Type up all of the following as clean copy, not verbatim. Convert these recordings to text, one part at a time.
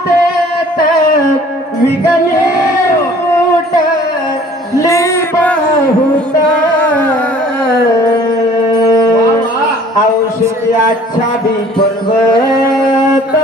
मातेत विगले उठली बहुता औषधाच्या बी पर्वत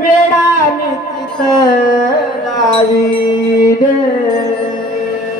वेळाने चित लावील.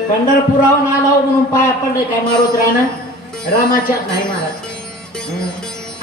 पंढरपुराहून आला म्हणून पाया पडले काय मारुतीरानं? रामाच्या नाही महाराज.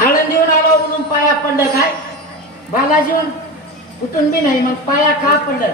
आळंदीहून आलो म्हणून पाया पडलं काय? बालाजीहून कुठून बी नाही, मग पाया का पडलं?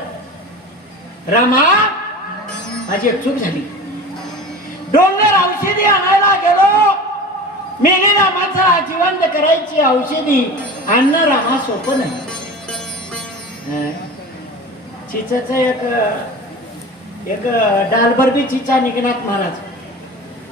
रामा माझी एक चूक झाली. डोंगर औषधी आणायला गेलो. मेलेल्या माणसाला जिवंत करायची औषधी आणणं रामा सोपं नाही. चिचच एक डालभर बी चिचा निघणार महाराज.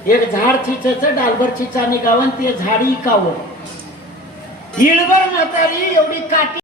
एक झाड चिचच डालभर चिचा निघावं ते झाड इकावं. इळभर म्हातारी एवढी काठी